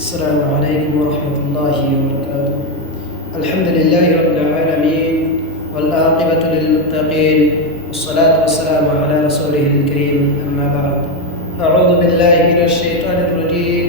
السلام عليكم ورحمة الله وبركاته. الحمد لله رب العالمين والعاقبة للمتقين والصلاة والسلام على رسوله الكريم أما بعد. أعوذ بالله من الشيطان الرجيم.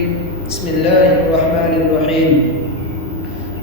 بسم الله الرحمن الرحيم.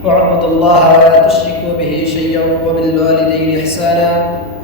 واعبدوا الله ولا تشركوا به شيئا وبالوالدين إحسانا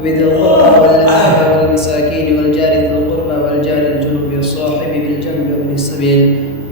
وبذي القربى واليتامى والمساكين والجار ذي القربى والجار الجنوب والصاحب بالجنب وابن السبيل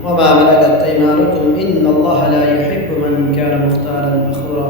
وما ملكت أيمانكم إن الله لا يحب من كان مختالا فخورا.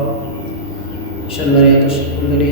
সম্মানিত সুন্দরী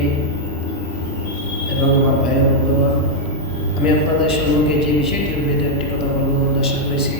এবং আমার ভাইয়ের বন্ধুগণ, আমি আপনাদের সম্মুখে যে বিষয়টির উপরে একটি কথা বলবো উদ্দেশ্য করেছি,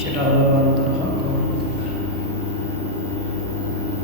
সেটা হলো বান্দার হক।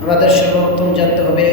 আমাদের সর্বপ্রথম জানতে হবে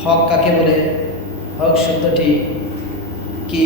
হক কাকে বলে, হক শব্দটি কি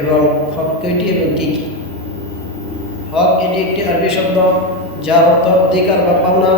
এবং হক কয়টি এবং কি কি। হক এটি একটি আরবি শব্দ যার অর্থ অধিকার বা পাওনা।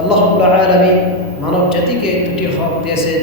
আল্লাহ রাব্বুল আলামিন মানব জাতিকে দুটি হক দিয়েছেন।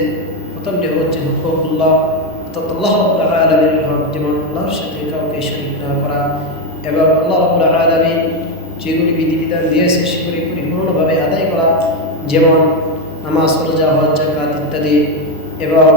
প্রথমটি হচ্ছে হুকুকুল্লাহ, অর্থাৎ আল্লাহ রাব্বুল আলামিনের হক, যেমন আল্লাহর সাথে কাউকে শরীক না করা, এবং আল্লাহ রাব্বুল আলামিন যেগুলি বিধিবিধান দিয়েছে সেগুলি পরিপূর্ণভাবে আদায় করা, যেমন নামাজ, রোজা, হজ, যাকাত ইত্যাদি। এবং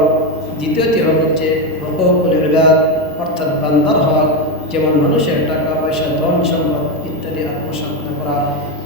দ্বিতীয়টি হক হচ্ছে হুকুকুল ইবাদ, অর্থাৎ বান্দার হক, যেমন মানুষের টাকা পয়সা, ধন সম্পদ ইত্যাদি আত্মসাৎ না করা,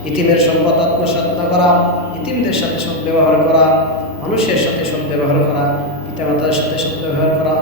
ইতিমের সম্পদ আত্মসাৎ না করা, ইতিমদের সাথে সদ্ব্যবহার করা, মানুষের সাথে সদ্ব্যবহার করা, পিতামাতার সাথে সদ্ব্যবহার করা।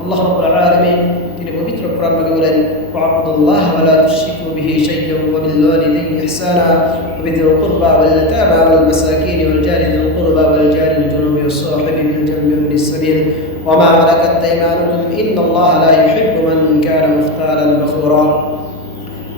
আল্লাহ রাব্বুল আলামিন তিনি পবিত্র কোরআন পাকে বলেন, ওয়া'বুদুল্লাহ ওয়া লা তুশরিকু বিহি শাইয়্যান ওয়া বিল ওয়ালিদাইনি ইহসানা ওয়া বিযিল কুরবা ওয়াল ইয়াতামা ওয়াল মাসাকিন ওয়াল জারি যিল কুরবা ওয়াল জারিল জুনুবি ওয়াস সাহিবি বিল জানবি ওয়া ইবনিস সাবিল ওয়া মা মালাকাত আইমানুকুম ইন্নাল্লাহা লা ইউহিব্বু মান কানা মুখতালান ফখুরা।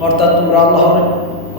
অর্থাৎ তোমরা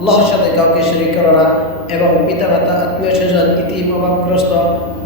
আল্লাহর সাথে কাউকে শরীক করো না, এবং পিতামাতা, আত্মীয় স্বজন, ইতিম, অভাবগ্রস্ত,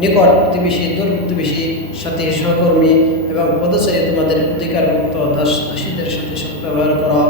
নিকট প্রতিবেশী, দূর প্রতিবেশীর সাথে সহকর্মী এবং পদচারী তোমাদের অধিকারভুক্ত দাসীদের সাথে সদ্ব্যবহার করো।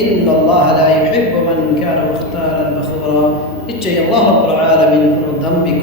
ইন্নাল্লাহা লা ইউহিব্বু মান কানা মুখতালান ফখুরা। নিশ্চয়ই আল্লাহ রাব্বুল আলামিন কোনো দাম্ভিক